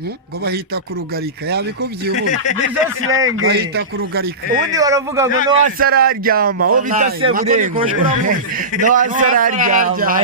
ngo bahita kurugarika yabikubwiye ubu nizo slang bahita kurugarika ubundi baravuga ngo no wasararyama aho bita seburengo no wasararyama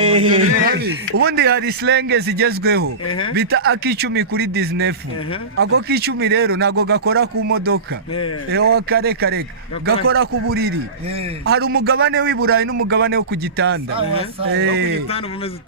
ubundi hari slang zigezweho bita akicumi kuri 19 ako kicumi rero nago gakora ku modoka kare gakora ku buriri hari umugabane w'iburayi n'umugabane wo ku gitanda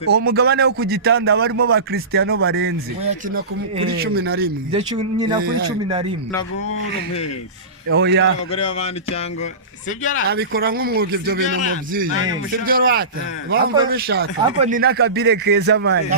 uwo mugabane wo ku gitanda barimo ba Cristiano barenze yakina kuri 11 je nyina kuri 11 naguru mpezi oya abagore babandi cyangwa sibyo abikora nk'umwuga ibyo bintu mu byiyi sibyo rwata bamva bishaka ako ni nakabire keza mani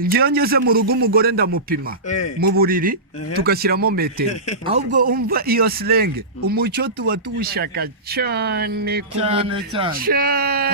ngiyo ngeze mu rugo umugore ndamupima mu buriri tugashyiramo metero ahubwo umva iyo slang umucyo tuba tuwushaka cyane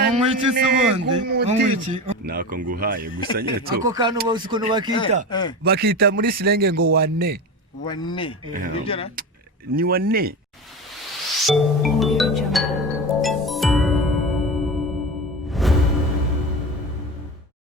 umwiki subundi nako nguhaye gusa nyetso ako kantu bose ukuntu bakita muri slang ngo wane ni wane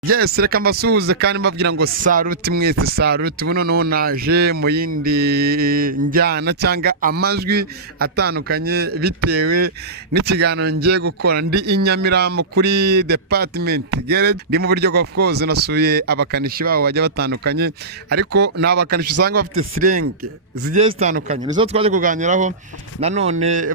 Yes, reka mbasuhuze kandi mbabwira ngo saruti mwese saruti buno no naje mu yindi njyana cyangwa amajwi atandukanye bitewe n'ikiganiro ngiye gukora ndi Inyamirambo kuri department garage ndi mu buryo of course nasuye abakanishi babo bajya batandukanye ariko n'abakanishi usanga bafite slang zigiye zitandukanye nizo twaje kuganiraho nanone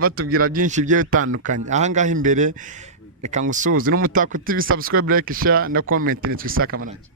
batubwira byinshi bigiye bitandukanye aha ngaha imbere reka ngusuhuze n'umutako TV subscribe like share na comment ni twisaka mananje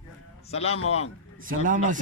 salama wangu salama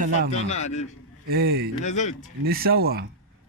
ni sawa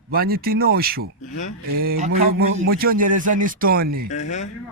banyita inosho mu cyongereza ni stone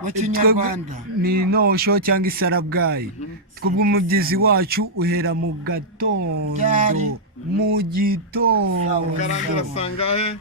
mu kinyarwanda ni inosho cyangwa isarabwayi twebwe umubyizi wacu uhera mu gatondo mu gitondo karandira sangahe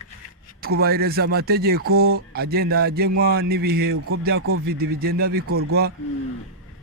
twubahiriza amategeko agenda agenwa n'ibihe uko bya covid bigenda bikorwa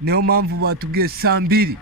niyo mpamvu batubwiye saa 2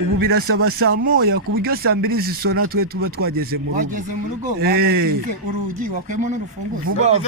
ubu birasaba saa moya ku buryo saa 2 zisona twe tuba twageze mu rugo wageze mu rugo wakinze urugi wakwemo n'urufunguzo vuba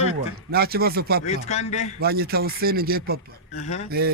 nta kibazo papa witwa nde banyita Hussein ngiye papa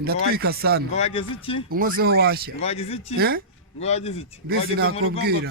ndatwika sana ngo wageze iki unkozeho washya ngo wageze iki ngo wageze iki mbese nakubwira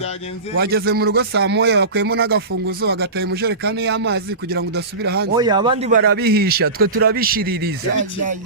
wageze mu rugo saa moya wakwemo n'agafunguzo bagataye mu jerekani y'amazi kugira ngo udasubira hanze oya abandi barabihisha twe turabishiririza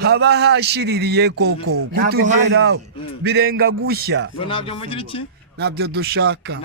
haba hashiririye koko kutugeraho birenga gushya ngo nabyo mugira iki nabyo dushaka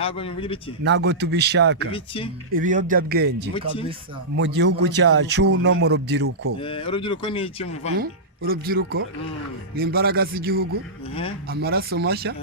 nago tubishaka ibiyobyabwenge mu gihugu cyacu no mu rubyiruko urubyiruko ni iki muvanga urubyiruko ni imbaraga z'igihugu amaraso mashya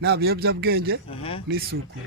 nta biyobyabwenge n'isuku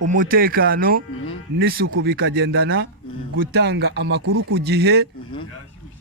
umutekano n'isuku bikagendana gutanga amakuru ku gihe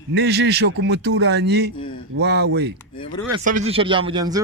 n'ijisho ku muturanyi wawe buri wese aba ijisho rya mugenzi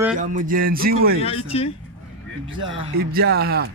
we ibyaha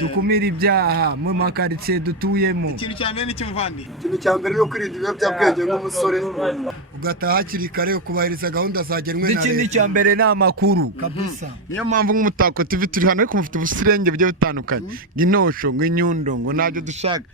dukumira ibyaha mu makaritsiye dutuyemo ikintu cya mbere n'ikimuvandi ikintu cya mbere no kwirinda ibiyobyabwenge nk'umusore ugataha hakiri kare kubahiriza gahunda zagenwe na leta ikindi cya mbere ni amakuru kabisa niyo mpamvu nk'umutako TV turi hano ariko mufite ubusirenge bugiye butandukanye ng'inosho ng'inyundo ngo nabyo dushaka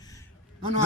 hano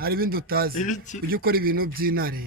hari ibindi utazi ujye ukora ibintu by'intare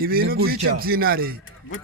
ibintu by'iki by'intare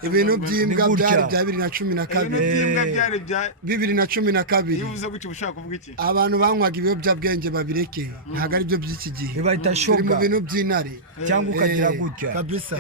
ibintu by'imbwa byari bya 2012 abantu banywaga ibiyobyabwenge babireke ntabwo ari byo by'iki gihe turi mu bintu by'intare cyangwa ukagira gutya kabisa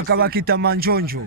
akabakita manjonjo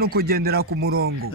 no kugendera ku murongo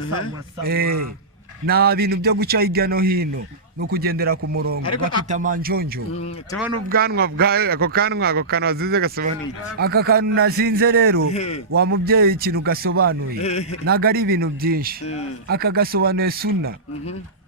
nta bintu byo guca hirya no hino no kugendera ku murongo bakita manjonjo tubona ubwanwa bwawe ako kanwa wazize gasobanuye aka kantu nazinze rero wa mubyeyi ikintu gasobanuye ntago ari ibintu byinshi aka gasobanuye suna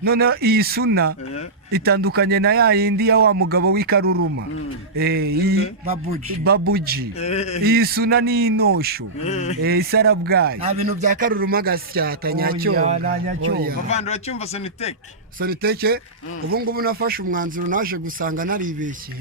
none iyi suna itandukanye na ya yindi ya wa mugabo w'ikaruruma babuji iyi suna ni inosho isarabwayi nta bintu bya karuruma gasyata nyacyo muvandura cyumva soniteke ubu ngubu nafashe umwanzuro naje gusanga naribeshye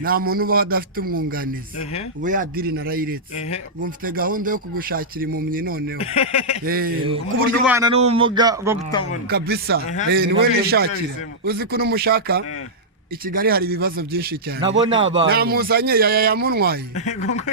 nta muntu uba adafite umwunganizi ubu yadiri narayiretse ubu mfite gahunda yo kugushakira impumyi noneho ku buryo ubana n'ubumuga bwo kutabona kabisa niwe nishakira uzi ko n'umushaka i Kigali hari ibibazo byinshi cyane nabona abantu namuzanye yamunwaye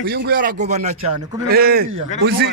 uyu nguyu aragobana cyane uzi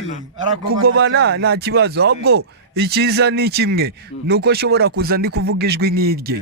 kugobana nta kibazo ahubwo icyiza ni kimwe nuko ushobora kuza ndi kuvuga ijwi nk'irye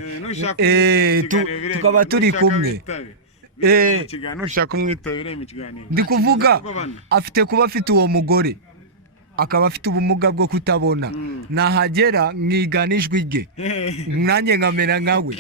tukaba turi kumwe nushaka umwitabire mu kiganiro ndi kuvuga afite kuba afite uwo mugore akaba afite ubumuga bwo kutabona nahagera nkigana ijwi rye nanjye nkamera nkawe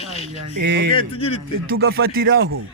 tugafatiraho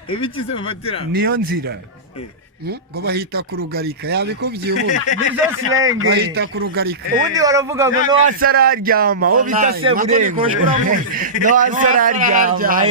niyo nzira ngo bahita kurugarika yabikubwiye ubu nizo sirenge bahita kurugarika ubundi baravuga ngo no hasi araryama aho bita seburenge no hasi araryama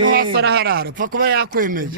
no hasi araharara pfa kuba yakwemeye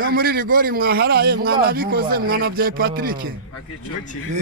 no muri rigori mwaharaye mwanabikoze mwanabyaye Patrick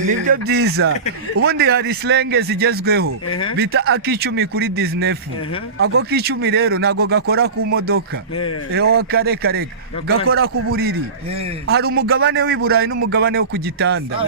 nibyo byiza ubundi hari sirenge zigezweho bita akicumi kuri 19 ako kicumi rero nago gakora ku modoka kare gakora ku buriri hari umugabane w'iburayi n'umugabane wo ku gitanda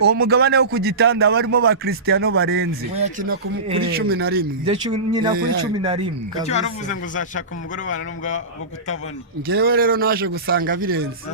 uwo mugabane wo ku gitanda barimo ba Cristiano barenze yakina kuri 11 nyina kuri 11 kuki waravuze ngo uzashaka umugore wana n'umugabo wo kutabona ngewe rero naje gusanga birenze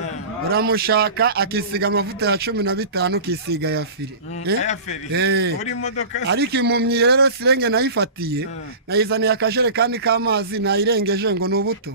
uramushaka akisiga amavuta ya 15 kisiga ya firi uri modoka ariko impumyi rero sirenge nayifatiye nayizaniye akajerekani k'amazi nayirengeje ngo nubuto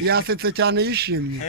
yasetse cyane yishimye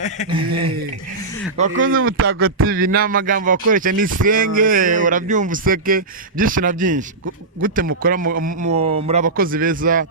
wakoze Mutako TV n'amagambo wakoresha ni sirenge urabyumva useke byinshi na byinshi gute mukora muri abakozi beza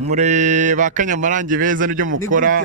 muri bakanyamarangi beza nibyo mukora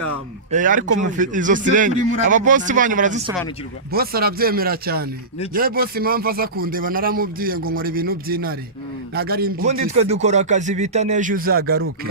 ariko izo sirenge aba boss banyu barazisobanukirwa boss arabyemera cyane je boss impamvu aza kundeba naramubwiye ngo nkora ibintu by'intare nagari imbi ubundi twe dukora akazi bita nejo uzagaruke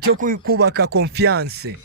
cyo kubaka confiance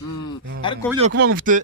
ariko bijya kuvuga ngo ufite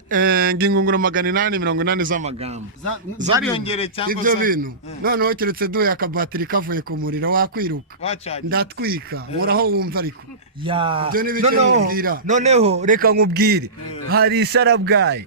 ngingunguro 880 z'amagambo zariyongere cyangwa ibyo bintu noneho keretse duye akabatiri kavuye ku muriro wakwiruka ndatwika muraho wumva ariko noneho reka nkubwire hari isarabwaye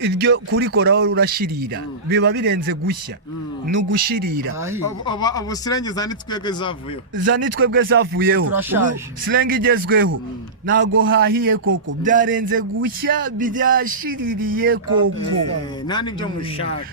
iryo kurikoraho urashirira biba birenze gushya nugushirira abo sirenge zanitwebwe zavuyeho sirenge igezweho nago hahiye koko byarenze gushya byashiririye koko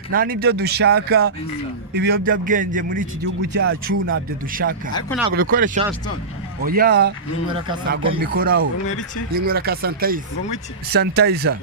nta nibyo dushaka ibiyobyabwenge muri iki gihugu cyacu ntabyo dushaka ariko ntabwo bikoresha Aston oya ntabwo mbikoraho ninywera ka sanitizer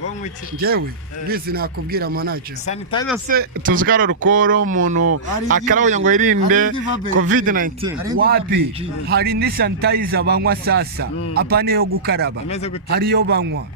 ngewe bizi nakubwira manager sanitizer se tuzikara rukoro umuntu akaraho ngo yirinde COVID-19 wapi hari ni sanitizer banywa sasa apane yo gukaraba hari yo banywa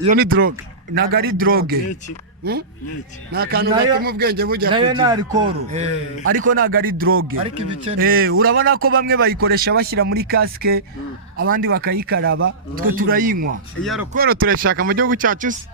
iyo ni drogue nagari drogue nakantu batuma ubwenge bujya nayo na alcohol ariko nagari drogue urabona ko bamwe bayikoresha bashyira muri casque abandi bakayikaraba twe turayinywa iya alcohol turashaka mu gihugu cyacu se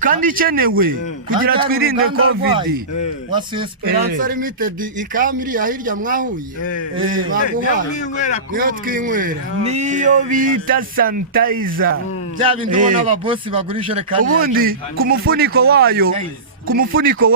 kandi ikenewe kugira twirinde covid wasi Esperance Limited ikamiri yahirya mwahuye niyo twinywera niyo bita sanitizer bya bindi ubona ababosi bagurisha kandi ubundi ku mufuniko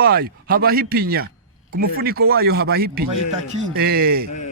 wayo haba hipinya ku mufuniko wayo haba hipinya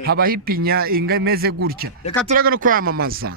haba hipinya inga imeze gutya reka turaga no kwamamaza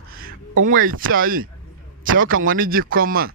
unyweye icyayi cyaho kanywa n'igikoma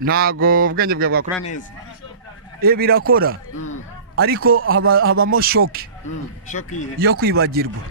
ntago ubwenge bwawe bwakora neza birakora ariko habamo shoki yo kwibagirwa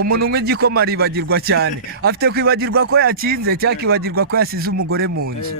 umuntu umwe igikoma aribagirwa cyane afite kwibagirwa ko yakinze cyangwa kwibagirwa ko yasize umugore mu nzu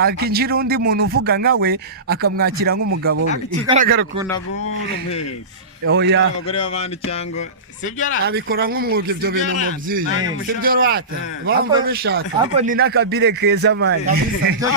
akinjira undi muntu uvuga nkawe akamwakira nk'umugabo we ikigaragara ukuntu agura umuhehesi oya abagore b'abandi cyangwa sibyo abikora nk'umwuga ibyo bintu mubyiye sibyo rwata bamva bishaka ako ni nakabire keza mani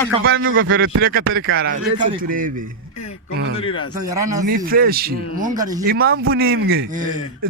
akabarimo ingofero tureka atari karaje reka turebe ni fresh impamvu ni imwe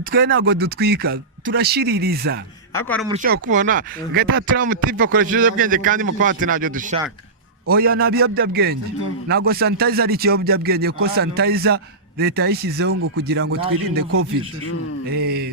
twe ntago dutwika turashiririza ariko hari umuntu ushobora kubona gahita turamutipa akoresheje ibiyobyabwenge kandi mu kwati ntabyo dushaka oya nta biyobyabwenge ntago sanitizer ari ikiyobyabwenge kuko sanitizer leta yayishyizeho ngo kugira ngo twirinde covid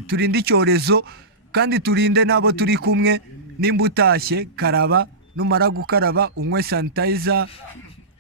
turinde icyorezo kandi turinde n'abo turi kumwe nimba utashye karaba numara gukaraba unywe sanitizer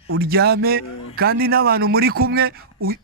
uryame kandi n'abantu muri kumwe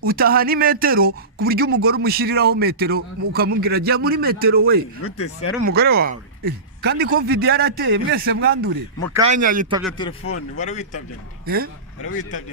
utahana imetero ku buryo umugore umushyiriraho metero ukamubwira jya muri metero we gute se ari umugore wawe kandi covid yarateye mwese mwandure mu kanya yitabye telefone wari witabye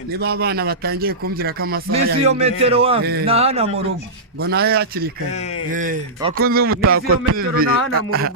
niba abana batangiye kumvira ko amasaha Misi yo metero wa nahana mu rugo ngo nawe hakiri kare wakunze umutako TV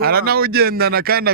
aranawugendana kandi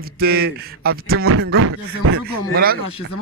afite umuringo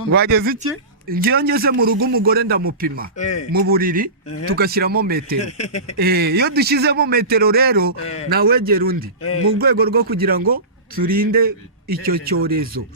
wageze iki ngiyo ngeze mu rugo umugore ndamupima mu buriri tugashyiramo metero iyo dushyizemo metero rero nawegera undi mu rwego rwo kugira ngo turinde icyo cyorezo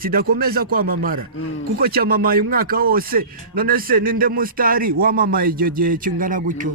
kidakomeza kwamamara kuko cyamamaye umwaka wose none se ninde mustari wamamaye icyo gihe kingana gutyo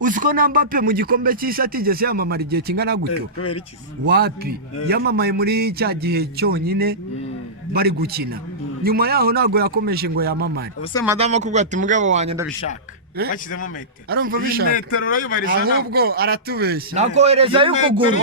uziko na Mbappe mu gikombe cy'isi atigeze yamamara igihe kingana gutyo wapi yamamaye muri cya gihe cyonyine bari gukina nyuma yaho ntago yakomeje ngo yamamare ubuse madame akubwira ati mugabo wanjye ndabishaka bashyizemo metero arumva bishaka metero urayubariza ahubwo aratubeshya nakohereza y'ukuguru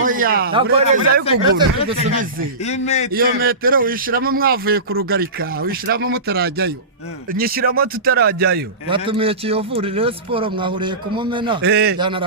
iyo metero wishyiramo mwavuye ku rugarika wishyiramo mutarajyayo nyishyiramo tutarajyayo batumiye Kiyovu rero siporo mwahuriye kumumena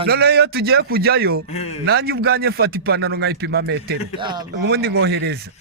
none iyo tugiye kujyayo nanjye ubwanjye mfata ipantaro nkayipima metero ubundi nkohereza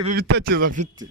ibi bitekerezo afite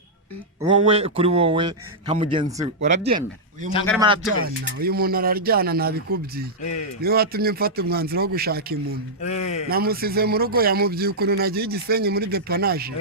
wowe kuri wowe nka mugenzi we urabyemera cyangwa arimo aratubeshya uyu muntu araryana ntabikubwiye niwe watumye mfata umwanzuro wo gushaka imuntu namusize mu rugo yamubwiye ukuntu nagiye Gisenyi muri depanaje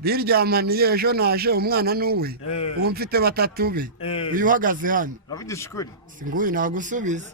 biryamaniye ejo naje umwana n'uwe ubu mfite batatu be uyu uhagaze hano uravugisha ukuri singuyu nagusubiza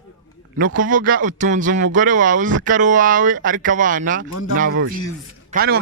ni ukuvuga utunze umugore wawe uzi ko ari uwawe ariko abana nabuye kandi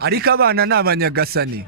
ariko abana ni abanyagasani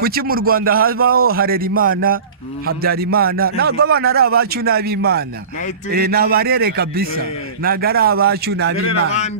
kuki mu Rwanda habaho Harerimana Habyarimana ntabwo abana ari abacu n'ab'Imana ni abarere kabisa ntabwo ari abacu n'ab'Imana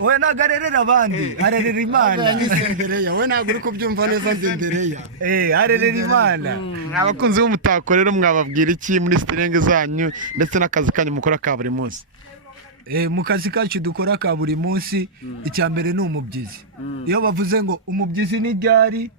wowe ntabwo arerera abandi arerera Imana we ntabwo uri kubyumva neza ndendereya arerera Imana abakunzi b'umutako rero mwababwira iki muri stirenge zanyu ndetse n'akazi kanyu mukora ka buri munsi mu kazi kacu dukora ka buri munsi icya mbere ni umubyizi iyo bavuze ngo umubyizi ni ryari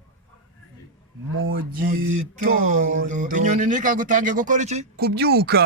mu gitondo inyoni nikagutange gukora iki kubyuka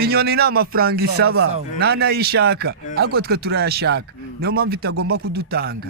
inyoni ni amafaranga isaba ntanayishaka ariko twe turayashaka niyo mpamvu itagomba kudutanga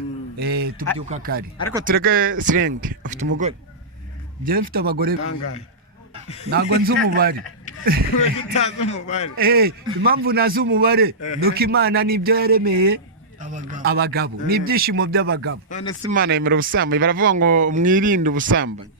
tubyuka kare ariko tureke sirenge ufite umugore njyewe mfite abagore ntabwo nzi umubare impamvu nazi umubare nuko Imana nibyo yaremeye abagabo n'ibyishimo by'abagabo none se Imana yemera ubusambanyi baravuga ngo mwirinde ubusambanyi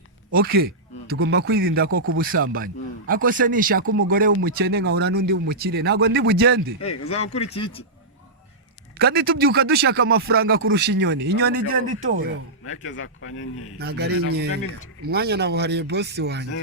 tugomba kwirinda ko kubusambanyi ariko se nishaka umugore w'umukene nkahura n'undi w'umukire ntabwo ndi bugende uzabakurikiye iki kandi tubyuka dushaka amafaranga kurusha inyoni igenda itora ntabwo ari inyenga umwanya nabuhariye bosi wanjye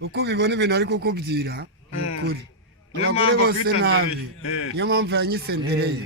uko ubibona ibintu ari kukubwira ni ukuri abagore bose nabi niyo mpamvu yanyisendereye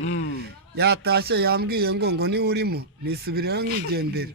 yatashye yambwiye ngo niwe urimo nisubireho nkigendera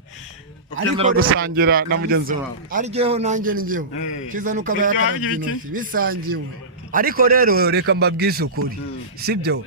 ukemera gusangira na mugenzi wawe aryeho nanjye njyeho kiza nuko aba yakarabye intoki bisangiwe ariko rero reka mbabwize ukuri sibyo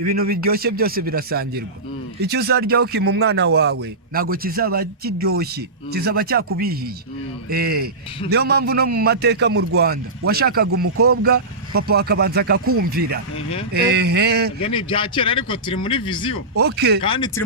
ibintu biryoshye byose birasangirwa icyo uzaryaho ukima umwana wawe ntabwo kizaba kiryoshye kizaba cyakubihiye niyo mpamvu no mu mateka mu Rwanda washakaga umukobwa papa wakabanza akakumvira ibyo ni ibya kera ariko turi muri viziyo kandi turi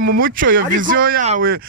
mu muco iyo viziyo yawe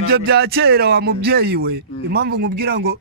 ibyo bya kera wa mubyeyi we impamvu nkubwira ngo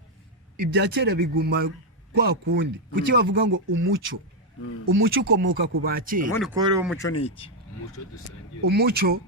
ibya kera biguma kwa kundi kuki bavuga ngo umuco ukomoka ku bakera ubundi ko rero umuco ni iki umuco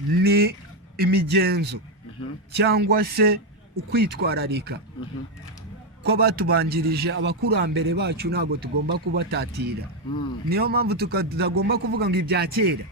ni imigenzo cyangwa se ukwitwararika ko batubanjirije abakurambere bacu ntabwo tugomba kubatatira niyo mpamvu tutagomba kuvuga ngo ibya kera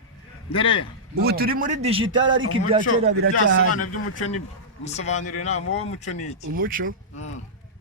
ubu turi muri digital ariko ibya kera biracyahari musobanurire nawe wowe umuco ni iki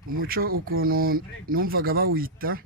umuco ukuntu numvaga bawita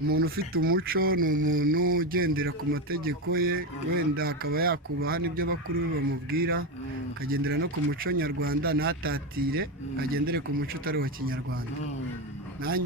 umuntu ufite umuco ni umuntu ugendera ku mategeko ye wenda akaba yakubaha n'ibyo bakuru be bamubwira akagendera no ku muco nyarwanda ntatatire agendere ku muco utari wa kinyarwanda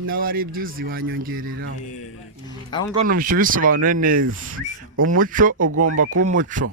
nawe ari ibyo uzi wanyongereraho aho ngaho ntubishe bisobanuye neza umuco ugomba kuba umuco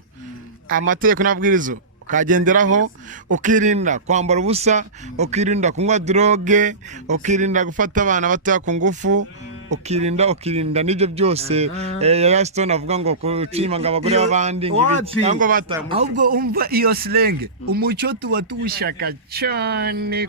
amategeko n'amabwiriza ukagenderaho ukirinda kwambara ubusa ukirinda kunywa droge ukirinda gufata abana batoya ku ngufu ukirinda n'ibyo byose ya Stone avuga ngo kucima ngo abagore b'abandi cyangwa batamu ahubwo umva iyo slang umuco tuba tuwushaka cyane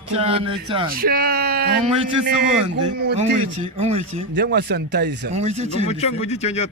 umwiki subundi umwiki nje ngwa sanitizer umuco ngo gicyongera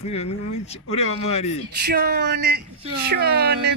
ureba muhari cyane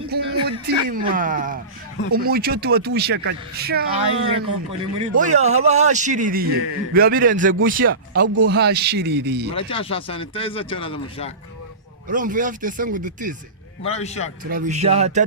ku mutima umuco tuba tuwushaka cyane oya haba hashiririye biba birenze gushya ahubwo hashiririye muracyashaka sanitizer cyo nazo mushaka urumva uyafite se ngo udutize murabishaka turabishaka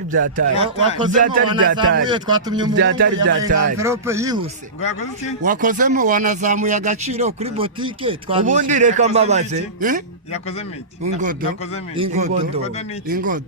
byatari twatumye envelope yihuse wakozemo wanazamuye agaciro kuri botike ubundi reka mbabaze yakozemo iki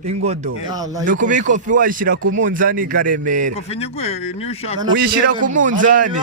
ingodo no kubikofi washyira ku munzani karemera kofi nyiguye niyo ushaka uyishyira ku munzani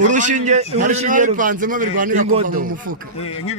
urushinge rupanzemo birwanira kuva mu mufuka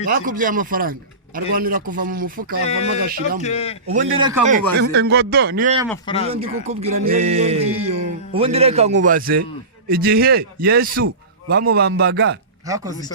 bakubye amafaranga arwanira kuva mu mufuka avamo agashiramo ubundi reka nkubaze ingodo niyo y'amafaranga niyo ndi kukubwira niyo ubundi reka nkubaze igihe Yesu bamubambaga hakoze iki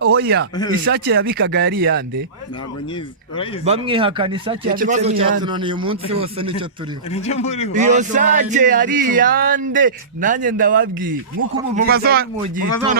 oya isake yabikaga yari yande ntabwo nyizi bamwihakana isake yabikaga ikibazo cyatunaniye umunsi wose nicyo turiho iyo sake yari yande nanjye ndababwiye nkuko mubaza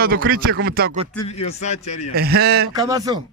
dukurikiye ku Mutako TV iyo sake yari yande kabazo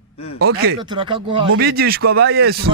okay mu bigishwa ba Yesu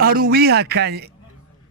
hari uwihakanye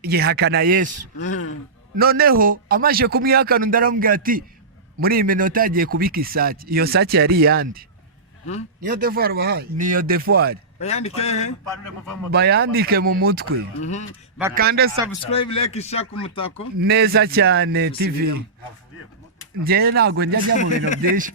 yihakana Yesu noneho amaje kumwihakana ndaramubwira ati muri iyi minota agiye kubika isake iyo sake yari yandi niyo devoir bahaye niyo devoir bayandike mu mutwe bakande subscribe like share ku Mutako neza cyane TV njye ntabwo njya mu bintu byinshi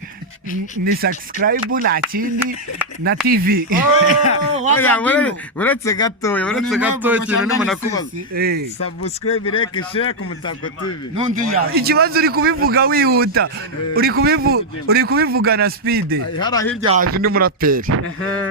ni subscribe nta kindi na TV uretse gato ikintu n'umuntu akubaza subscribe like share ku Mutako TV ikibazo uri kubivuga wihuta uri kubivuga na speed hari hirya haje undi muraperi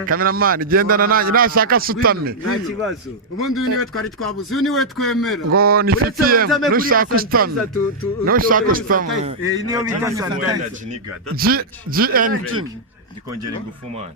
cameraman gendana nanjye nashaka sutame nta kibazo ubundi uyu niwe twari twabuze uyu niwe twemera ngo ni 50m nushaka sutame nushaka sutame niyo bita GNT Dikongere ngufu man.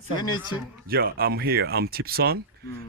Yeah, I'm here. I'm Tipson.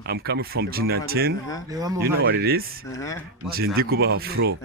I'm coming from G19. You know what it is? Ndi kubaha fro.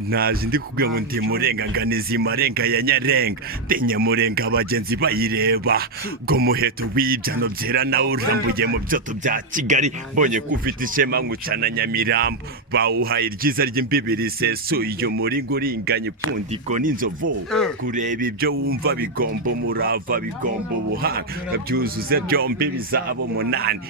Naje ndi kubwira ngo ndi murenga nganizi marenga ya Nyarenga. Tenya murenga abagenzi bayireba. Go muheto wibyano byera na urambuye mu byoto bya Kigali. Mbonye kufite ishema ngucana Nyamirambo. Bawuhaye ryiza ry'imbibiri seso iyo muri ngoringanye pfundiko n'inzovo. Kureba ibyo wumva bigombo murava bigombo buhanga. Byuzuze byombi bizabo munani.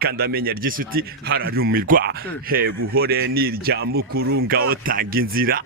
Kandi amenya ry'isuti hararumirwa he buhore n'irya mukuru ngaho tanga inzira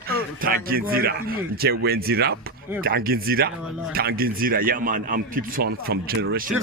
njyewe nzira tanga inzira yeah man I'm Tipson from Generation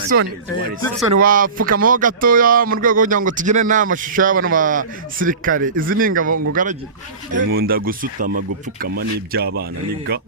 Tipson wapfukamaho gatoya mu rwego kugira ngo tugire n'amashusho y'abantu basirikare izi ni ingabo ngo garagiye nkunda gusutama gupfukama n'iby'abana niga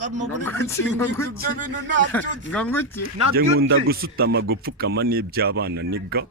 njye nkunda gusutama gupfukama n'iby'abana niga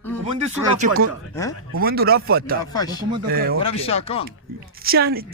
ubundi urafata urabishaka cyane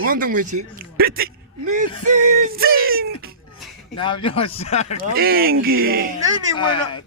ubundi mwiki piti nabyo bashaka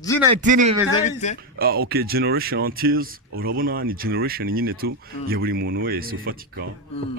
G19 bimeze bite okay generation tears urabona ni generation nyine tu ya buri muntu wese ufatika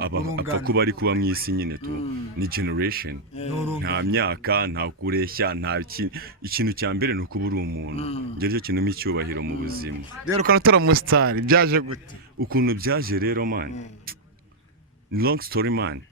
apfa kuba ari kuba mwisi nyine tu ni generation nta myaka nta kureshya nta ikintu cya mbere no kuba uri umuntu ngere cyo kintu micyubahiro mu buzima rero kanatora mu star byaje gute ukuntu byaje rero man long story man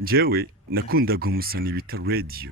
njyewe nakundaga umusani bita radio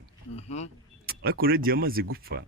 ariko radio yamaze gupfa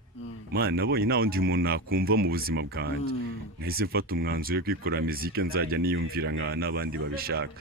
man nabonye nta undi muntu nakumva mu buzima bwanjye nahise mfata umwanzuro yo kwikora muziki nzajya niyumvira nka n'abandi babishaka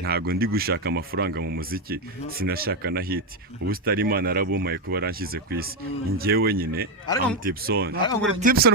ntago ndi gushaka amafaranga mu muziki sinashaka na hit ubu star Imana arabumaye kuba ranshyize ku isi njyewe nyine am Tipson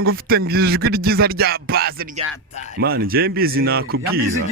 ngo ufite ngijwi ryiza rya bass rya tayi man njye mbizi nakubwira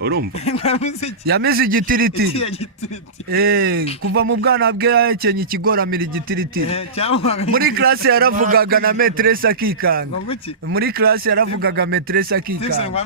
urumva yamize igitiritiri kuva mu bwana bwe yakenye ikigoramira igitiritiri muri classe yaravugaga na maîtresse akikanga muri classe yaravugaga maîtresse akikanga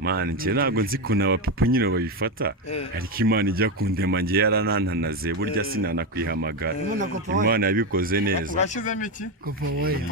man njye ntabwo nzi kuntu abapipo nyine babifata ariko imana ijya kundema njye yaranantanaze burya sinanakwihamagara imana yabikoze neza urashyizemo iki kopowe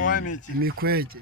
imikwege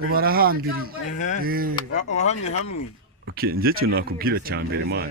ubarahambiriye wahamye hamwe okay njye ikintu nakubwira cya mbere man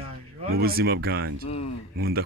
mu buzima bwanjye nkunda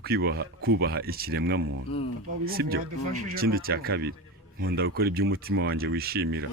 kubaha ikiremwa muntu sibyo ikindi cya kabiri nkunda gukora iby'umutima wanjye wishimira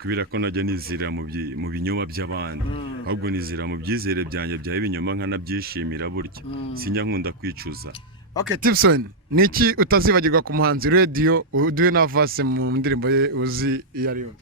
kubera ko najya nizira mu binyoma by'abandi ahubwo nizira mu byizere byanjye bya ibinyoma nkanabyishimira burya sinjya nkunda kwicuza. Okay Tipson niki utazibagirwa ku muhanzi Radio uduwe na vase mu ndirimbo ye uzi iyo ariyo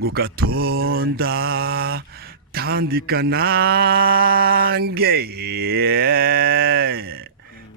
gukatonda tandika nange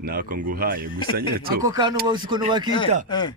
nako nguhaye gusa nyeto ako kantu bose ukuntu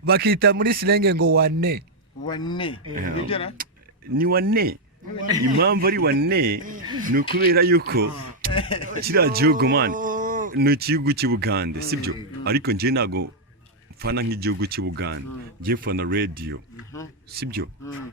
bakita muri silenge ngo wane ni wane impamvu ari wane ni ukubera yuko kiriya gihugu man ni igihugu cy'Ubugande sibyo ariko njye ntago mfana nk'igihugu cy'Ubugande njye mfana radio sibyo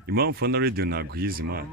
impamvu mfana radio ntago yizi man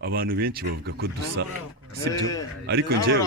abantu benshi bavuga ko dusa sibyo ariko njyewe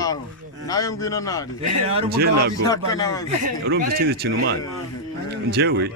nayo ngwino nari njye ntago urumva ikindi kintu man njyewe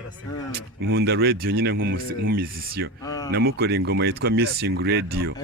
nkunda radio nyine nk'umuzisiyo namukoreye ingoma yitwa Missing Radio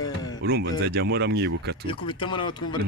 urumva nzajya mpora mwibuka tu ikubitamo nawe twumva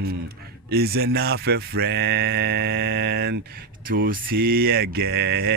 is enough a friend to see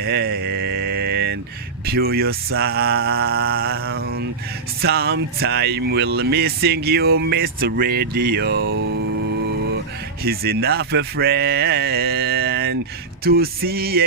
again pure your sound sometime we'll missing you Mr. Radio he's enough a friend to see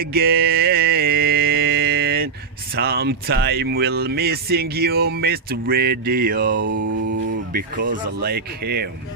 again sometime we'll missing you Mr. Radio because I like him.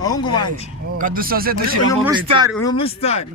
ahungu banje kadusoze dushira uyu mustari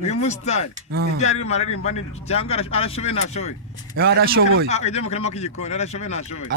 ibyo ari mararimba ni cyangwa arashoboye nashoboye arashoboye ajye mu karima k'igikoni arashoboye nashoboye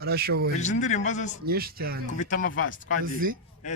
arashoboye izi ndirimbo zose nyinshi cyane kubita amavasi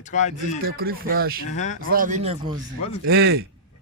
twagiye zifite kuri flash zabineguze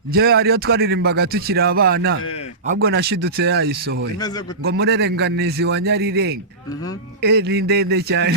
njye ariyo twaririmbaga tukiri abana ahubwo nashidutse yayisohoye ngo murerenganizi wa Nyarirenga ni ndende cyane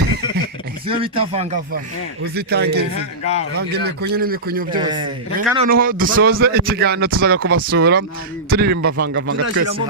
uziyo bita vangavanga uzitangiza vanga imikunyu n'imikunyu byose reka noneho dusoze ikiganiro tuzaga kubasura turirimba vangavanga twese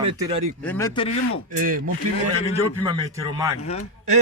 metero irimo mupime ninjye upima metero mani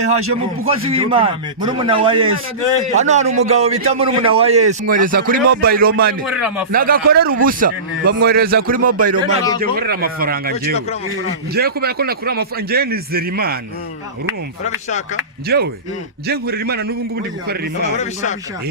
haje mu mukozi w'Imana murumuna wa Yesu hano hari umugabo bita murumuna wa Yesu mwohereza kuri mobile money nagakorera ubusa bamwohereza kuri mobile money njye nkorera amafaranga njyewe kubera ko nakura amafaranga njyewe nizera Imana urumva urabishaka njyewe nkorera Imana n'ubu ngubu ndi gukorera Imana urabishaka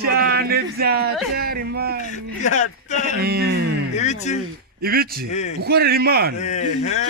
cyane byatari Imana ibiki gukorera Imana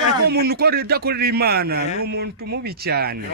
ariko umuntu udakorera Imana ni umuntu mubi cyane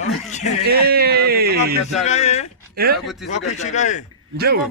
wakwicirahe njyewe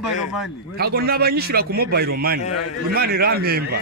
ntabwo nabanyishyura ku mobile money Imana irampemba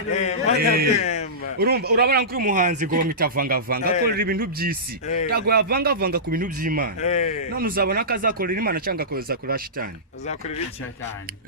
urumva urabona ko uyu muhanzi ngo bamwita vangavanga akorera ibintu by'isi ntabwo yavangavanga ku bintu by'Imana none uzabona ko azakorera Imana cyangwa akozakorera shitani azakorera iki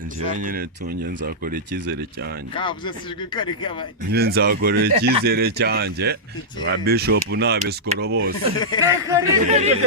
njyewe nyine tunge nzakorera icyizere cyanjye kavuze sijwe kari kabaye nyine nzakorera icyizere cyanjye ba bishop n'abesikoro bose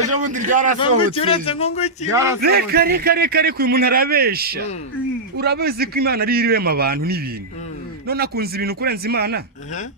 ejo bundi ryarasohotse reka uyu muntu arabesha urabizi ko Imana ari iriwemo abantu n'ibintu none akunze ibintu kurenza Imana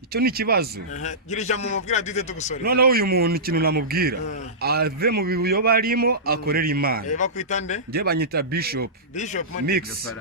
icyo ni ikibazo gira ijambo mubwira duze tugusore none uyu muntu ikintu namubwira ave mu bibuyo barimo akorera Imana bakwita nde njye banyita Bishop Mix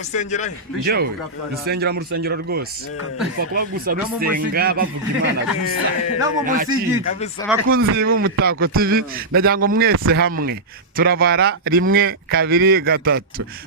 usengera he njyewe nsengera mu rusengero rwose upfa kuba gusa rusenga bavuga Imana gusa no mu musigi kabisa abakunzi b'Umutako TV ndagira ngo mwese hamwe turabara 1 2 3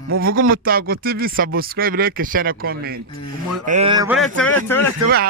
muvuga Umutako TV subscribe like share comment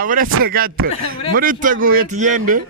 buretse gato muriteguye tugende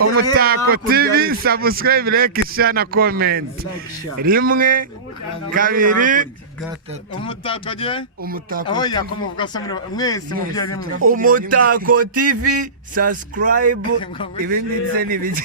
Umutako TV subscribe like share na comment 1 2 umutako je umutako aho yakomuvuga se mwese mubyeyi rimwe umutako tv subscribe ibindi nze n'ibiki.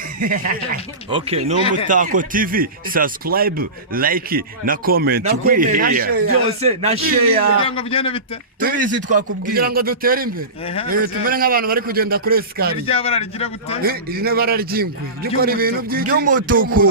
Okay, no Umutako TV, subscribe, like na comment. byose na share kugira ngo bigende bite tubizi twakubwira kugira ngo dutere imbere tumere nk'abantu bari kugenda kuri esikariye. irya bara rigira gute iri ni bara ry'ingwe gikora ibintu by'umutuku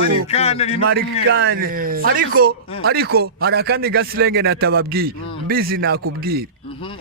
marikane ariko hari akandi gasilenge natababwiye mbizi nakubwira.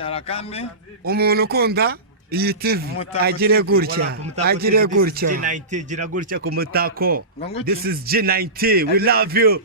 arakande umuntu ukunda iyi TV agire gutya G90 gira gutya ku Mutako. This is G90, we love you.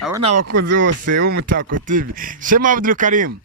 abo ni abakunzi bose b'Umutako TV. Shema Abdul Karim.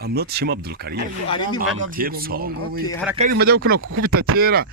I'm not Shema Abdul Karim. I'm Tipson. hari akaririmbo ajya gukunda kukubita kera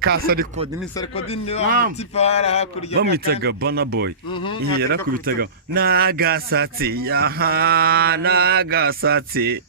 ka Sarikodi ni Sarikodi ni wa mutipa hara hakurya Bamwitaga Bana Boy. Iyi yarakubitaga nagasatsi yaha nagasatsi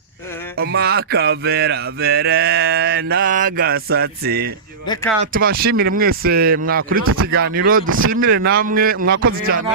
omakavera vere nagasatsi. reka tubashimire mwese mwakuri iki kiganiro dushimire namwe mwakoze cyane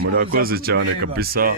Murakoze cyane kabisa.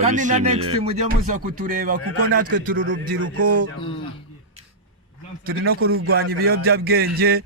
kandi na next Turabishimiye. mujya muza kutureba kuko natwe turi urubyiruko turi no kurwanya ibiyobyabwenge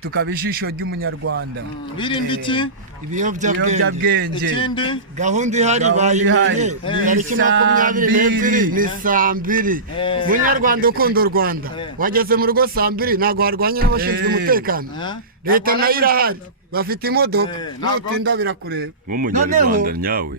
tukaba ijisho ry'umunyarwanda. birinde iki ibiyobyabwenge ikindi gahunda ihari bayimenye tariki 22 ni saa 2. munyarwanda ukunda u Rwanda wageze mu rugo saa 2 ntago harwanye n'abashinzwe umutekano. leta nayo irahari bafite imodoka nutinda birakureba. Nk'umunyarwanda nyawe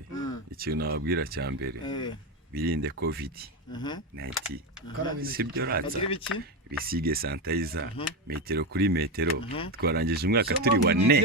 ikintu nababwira cya mbere birinde COVID-19 sibyo ratsa bisige sanitizer metero kuri metero twarangije umwaka turi wane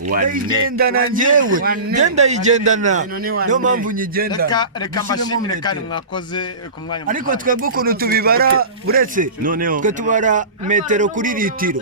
ndayigendana njyewe ngenda yigendana niyo mpamvu nyigenda. reka mbashimire kandi mwakoze ku mwanya ariko twebwe ukuntu tubibara uretse noneho twe tubara metero kuri litiro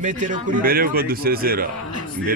metero kuri mbere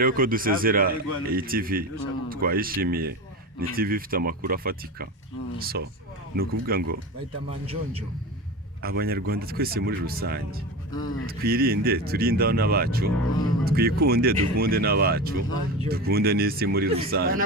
yuko dusezera iyi TV twayishimiye ni TV ifite amakuru afatika so ni ukuvuga ngo bahita manjonjo abanyarwanda twese muri rusange twirinde turinde n'abacu twikunde dukunde n'abacu dukunde n'isi muri rusange.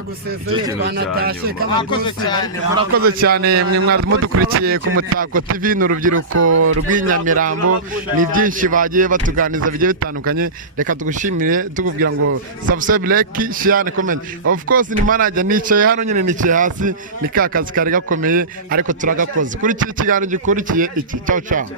murakoze cyane mwe mwari mudukurikiye ku Mutako TV n'urubyiruko rw'inyamirambo ni byinshi bagiye batuganiza bigiye bitandukanye. reka tugushimire tukubwira ngo subscribe like share and comment. Of course ni manager nicaye hano nyine nicaye hasi ni ka kazi kari gakomeye ariko turagakoze kuri kiri kiganiro gikurikiye iki. Ciao ciao.